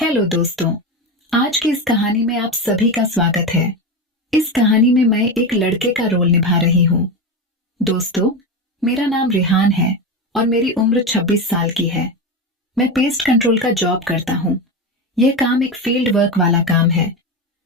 Hello दोस्तों। आज की इस कहानी में आप सभी का स्वागत है। इस कहानी में मैं एक लड़के का रोल निभा रही हूँ। दोस्तों, मेरा नाम रिहान है और मेरी उम्र 26 साल की है। मैं पेस्ट कंट्रोल का जॉब करता हूँ। यह काम एक फील्ड वर्क वाला काम है।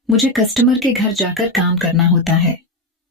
मुझे कस्टमर के घर जाकर काम करना होता है।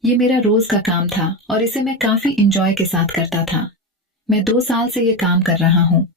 ये मेरा रोज का काम था और इसे मैं काफी इंजॉय के साथ करता था। मैं 2 साल से ये काम कर रहा हूँ।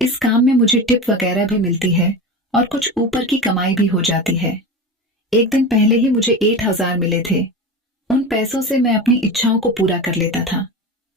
इस काम में मुझे टिप वगैरह भी मिलती है और कुछ ऊपर की कमाई भी हो जाती है। एक दिन पहले ही मुझे 8,000 मिले थे। उन पैसों से मैं अपनी इच्छाओं को पूरा कर लेता था।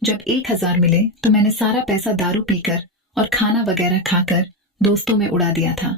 जब 1,000 मिले तो मैंने सारा पैसा दारू पीकर और खाना वगैरह खाकर दोस्तों में उड़ा दिया था।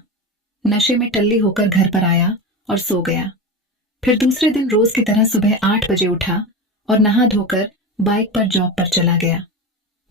नशे में टल्ली होकर घर पर आया और सो गया। फिर दूसरे दिन रोज की तरह सुबह 8 बजे उठा और नहा धोकर बाइक पर जॉब पर चला गया।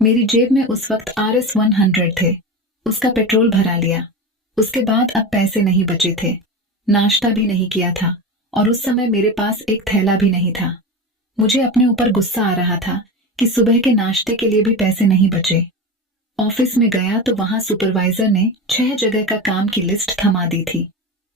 मेरी जेब में उस वक्त RS 100 थे। उसका पेट्रोल भरा लिया। उसके बाद अब पैसे नहीं बचे थे। नाश्ता भी नहीं किया था और उस समय मेरे पास एक थैला भी नहीं था। मुझे अपने ऊपर गुस्सा आ रहा था कि सुबह के नाश्ते के लिए भी पैसे नहीं बचे। ऑफिस में गया तो वहां सुपरवाइजर ने 6 जगह का काम की लिस्ट थमा दी थी।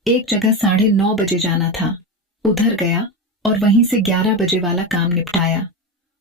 एक जगह 9:30 बजे जाना था। उधर गया और वहीं से 11 बजे वाला काम निपटाया।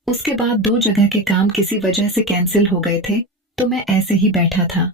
उसके बाद 2 जगह के काम किसी वजह से कैंसिल हो गए थे, तो मैं ऐसे ही बैठा था।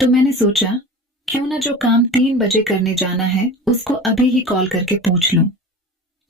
तो मैंने सोचा क्यों ना जो काम 3 बजे करने जाना है उसको अभी ही कॉल करके पूछ लूं।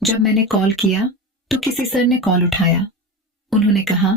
जब मैंने कॉल किया तो किसी सर ने कॉल उठाया। उन्होंने कहा,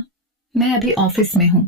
मैं अभी ऑफिस में हूं,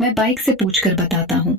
मैं बाइक से पूछकर बताता हूं।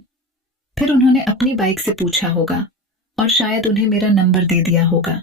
फिर उन्होंने अपनी बाइक से पूछा होगा और शायद उन्हें मेरा नंबर दे दिया होगा।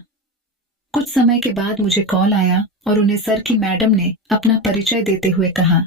कुछ समय के बाद मुझे कॉल आया और उन्हें सर की मैडम ने अपना परिचय देते हुए कहा,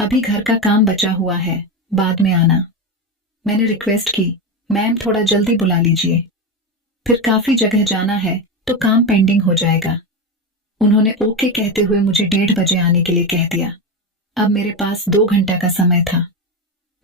अभी घर का काम बचा हुआ है, बाद में आना। मैंने रिक्वेस्ट की, मैम थोड़ा जल्दी बुला लीजिए, फिर काफी जगह जाना है तो काम पेंडिंग हो जाएगा। उन्होंने ओके कहते हुए मुझे 1:30 बजे आने के लिए कह दिया। अब मेरे पास 2 घंटा का समय था।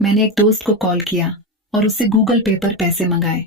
मैंने एक दोस्त को कॉल किया और उससे गूगल पे पर पैसे मंगाए।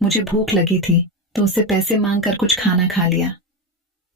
मुझे भूख लगी थी तो उससे पैसे मांगकर कुछ खाना खा लिया।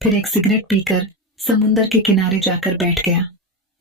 फिर एक सिगरेट पीकर समुंदर के किनारे जाकर बैठ गया।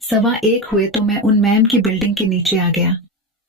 1:15 हुए तो मैं उन मैम की बिल्डिंग के नीचे आ गया।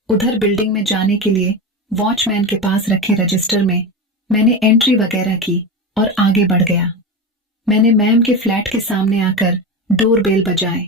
उधर बिल्डिंग में जाने के लिए वॉचमैन के पास रखे रजिस्टर में मैंने एंट्री वगैरह की और आगे बढ़ गया। मैंने मैम के फ्लैट के सामने आकर डोरबेल बजाए।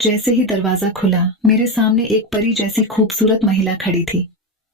जैसे ही दरवाजा खुला, मेरे सामने एक परी जैसी खूबसूरत महिला खड़ी थी।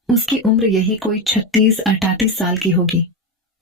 उसकी उम्र यही कोई 36-38 साल की होगी।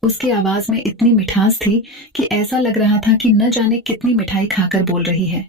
उसकी आवाज में इतनी मिठास थी कि ऐसा लग रहा था कि न जाने कितनी मिठाई खाकर बोल रही है।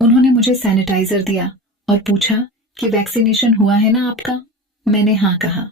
उन्होंने मुझे सैनिटाइजर दिया और पूछा कि वैक्सीनेशन हुआ है ना आपका। मैंने हाँ कहा।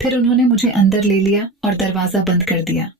फिर उन्होंने मुझे अंदर ले लिया और दरवाजा बंद कर दिया।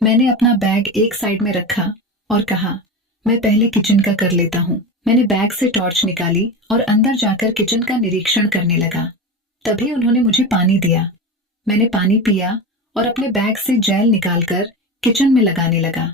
मैंने अपना बैग एक साइड में रखा और कहा, मैं पहले किचन का कर लेता हूँ। मैंने बैग से टॉर्च निकाली और अंदर जाकर किचन का निरीक्षण करने लगा। तभी उन्होंने मुझे पानी दिया। मैंने पानी पिया और अपने बैग से जेल निकालकर किचन में लगाने लगा।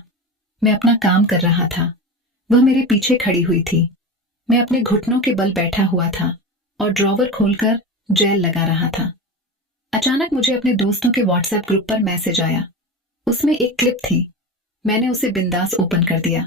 मैं अपना काम कर रहा था। वह मेरे पीछे खड़ी हुई थी। मैं अपने घुटनों के बल बैठा हुआ था और ड्रॉवर खोलकर जेल लगा रहा था। अचानक मुझे अपने दोस्तों के व्हाट्सएप ग्रुप पर मैसेज आया। उसमें एक क्लिप थी। मैंने उसे बिंदास ओपन कर दिया।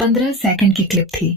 15 सेकंड की क्लिप थी।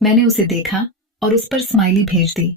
मैंने उसे देखा और उस पर स्माइली भेज दी।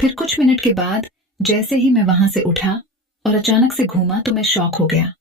फिर कुछ मिनट के बाद जैसे ही मैं वहां से उठा और अचानक से घूमा तो मैं शॉक हो गया।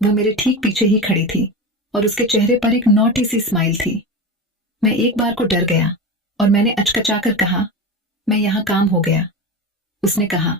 वह मेरे ठीक पीछे ही खड़ी थी और उसके चेहरे पर एक नॉटी सी स्माइल थी। मैं एक बार को डर गया और मैंने अचकचाकर कहा, मैं यहां काम हो गया। उसने कहा,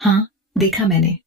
हाँ देखा मैंने।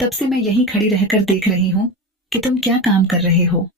तब से मैं यहीं खड़ी रहकर देख रही हूं कि तुम क्या काम कर रहे हो।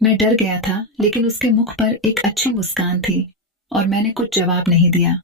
मैं डर गया था लेकिन उसके मुख पर एक अच्छी मुस्कान थी और मैंने कुछ जवाब नहीं दिया।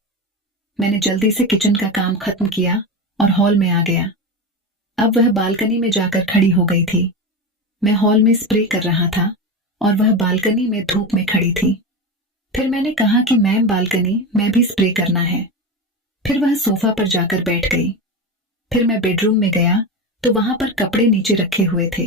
मैंने जल्दी से किचन का काम खत्म किया और हॉल में आ गया। अब वह बालकनी में जाकर खड़ी हो गई थी। मैं हॉल में स्प्रे कर रहा था और वह बालकनी में धूप में खड़ी थी। फिर मैंने कहा कि मैम बालकनी में भी स्प्रे करना है। फिर वह सोफा पर जाकर बैठ गई। फिर मैं बेडरूम में गया तो वहां पर कपड़े नीचे रखे हुए थे।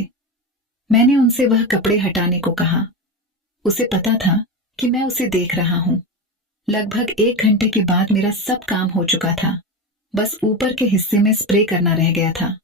मैंने उनसे वह कपड़े हटाने को कहा। उसे पता था कि मैं उसे देख रहा हूं। लगभग 1 घंटे के बाद मेरा सब काम हो चुका था। बस ऊपर के हिस्से में स्प्रे करना रह गया था।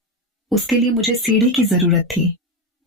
उसके लिए मुझे सीढ़ी की जरूरत थी।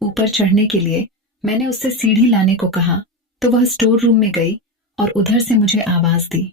ऊपर चढ़ने के लिए मैंने उससे सीढ़ी लाने को कहा तो वह स्टोर रूम में गई और उधर से मुझे आवाज दी।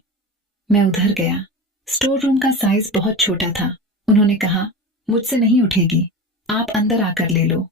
मैं उधर गया। स्टोर रूम का साइज बहुत छोटा था। उन्होंने कहा, मुझसे नहीं उठेगी, आप अंदर आकर ले लो।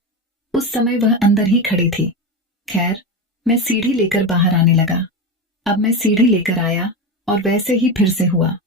उस समय वह अंदर ही खड़ी थी। खैर, मैं सीढ़ी लेकर बाहर आने लगा। अब मैं सीढ़ी लेकर आया और वैसे ही फिर से हुआ।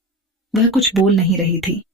वह कुछ बोल नहीं रही थी,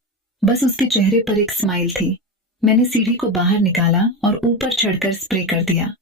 बस उसके चेहरे पर एक स्माइल थी। मैंने सीढ़ी को बाहर निकाला और ऊपर चढ़कर स्प्रे कर दिया।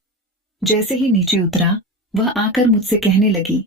जैसे ही नीचे उतरा, वह आकर मुझसे कहने लगी,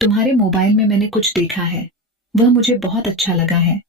तुम्हारे मोबाइल में मैंने कुछ देखा है, वह मुझे बहुत अच्छा लगा है।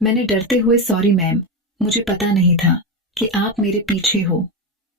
मैंने डरते हुए, सॉरी मैम, मुझे पता नहीं था कि आप मेरे पीछे हो।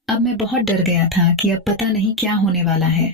अब मैं बहुत डर गया था कि अब पता नहीं क्या होने वाला है।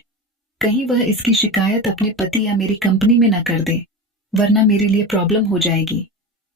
कहीं वह इसकी शिकायत अपने पति या मेरी कंपनी में न कर दे, वरना मेरे लिए प्रॉब्लम हो जाएगी।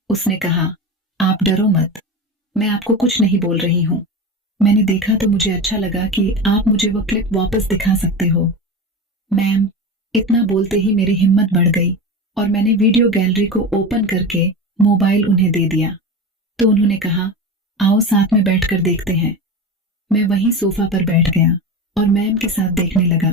उसने कहा, आप डरो मत, मैं आपको कुछ नहीं बोल रही हूँ। मैंने देखा तो मुझे अच्छा लगा कि आप मुझे वो क्लिप वापस दिखा सकते हो। मैम, इतना बोलते ही मेरी हिम्मत बढ़ गई और मैंने वीडियो गैलरी को ओपन करके मोबाइल उन्हें दे दिया। तो उन्होंने कहा, आओ साथ में बैठकर देखते हैं। मैं वहीं सोफा पर बैठ गया और मैम के साथ देखने लगा।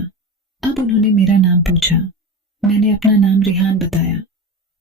अब उन्होंने मेरा नाम पूछा। मैंने अपना नाम रिहान बताया।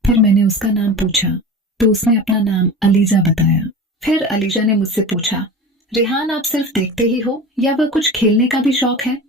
फिर मैंने उसका नाम पूछा तो उसने अपना नाम अलीजा बताया। फिर अलीजा ने मुझसे पूछा, रिहान, आप सिर्फ देखते ही हो या वह कुछ खेलने का भी शौक है?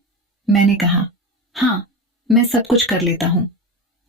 मैंने कहा, हाँ, मैं सब कुछ कर लेता हूँ।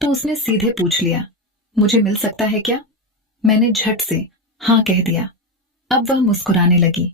तो उसने सीधे पूछ लिया, मुझे मिल सकता है क्या? मैंने झट से हाँ कह दिया। अब वह मुस्कुराने लगी।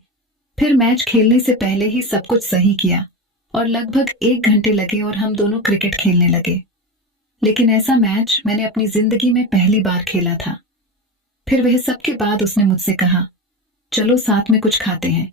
फिर मैच खेलने से पहले ही सब कुछ सही किया और लगभग 1 घंटे लगे और हम दोनों क्रिकेट खेलने लगे। लेकिन ऐसा मैच मैंने अपनी जिंदगी में पहली बार खेला था। फिर वह सब के बाद उसने मुझसे कहा, चलो साथ में कुछ खाते हैं।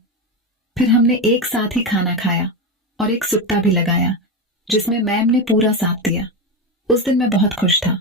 फिर हमने एक साथ ही खाना खाया और एक सुट्टा भी लगाया, जिसमें मैम ने पूरा साथ दिया। उस दिन मैं बहुत खुश था।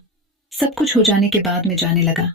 सब कुछ हो जाने के बाद मैं जाने लगा।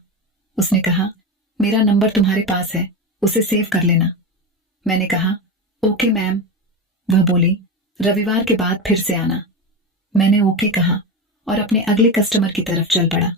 उसने कहा, मेरा नंबर तुम्हारे पास है, उसे सेव कर लेना। मैंने कहा, ओके मैम। वह बोली, रविवार के बाद फिर से आना। मैंने ओके कहा और अपने अगले कस्टमर की तरफ चल पड़ा।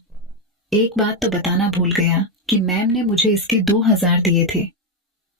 एक बात तो बताना भूल गया कि मैम ने मुझे इसके 2000 दिए थे।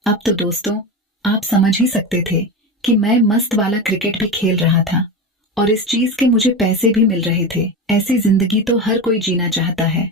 अब तो दोस्तों, आप समझ ही सकते थे कि मैं मस्त वाला क्रिकेट भी खेल रहा था और इस चीज के मुझे पैसे भी मिल रहे थे। ऐसी जिंदगी तो हर कोई जीना चाहता है।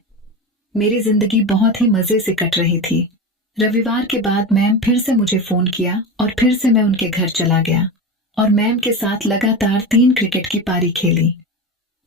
मेरी जिंदगी बहुत ही मजे से कट रही थी। रविवार के बाद मैम फिर से मुझे फोन किया और फिर से मैं उनके घर चला गया और मैम के साथ लगातार 3 क्रिकेट की पारी खेली।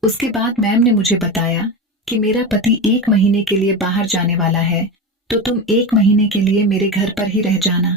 उसके बाद मैम ने मुझे बताया कि मेरा पति 1 महीने के लिए बाहर जाने वाला है, तो तुम 1 महीने के लिए मेरे घर पर ही रह जाना।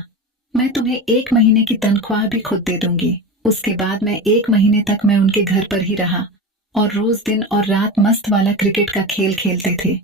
मैं तुम्हें 1 महीने की तनख्वाह भी खुद दे दूंगी। उसके बाद मैं 1 महीने तक मैं उनके घर पर ही रहा और रोज दिन और रात मस्त वाला क्रिकेट का खेल खेलते थे।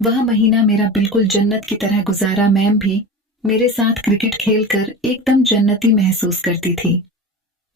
वह महीना मेरा बिल्कुल जन्नत की तरह गुजारा। मैम भी मेरे साथ क्रिकेट खेलकर एकदम जन्नती महसूस करती थी।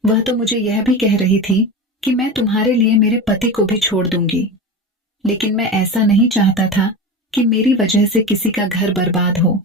वह तो मुझे यह भी कह रही थी कि मैं तुम्हारे लिए मेरे पति को भी छोड़ दूंगी। लेकिन मैं ऐसा नहीं चाहता था कि मेरी वजह से किसी का घर बर्बाद हो।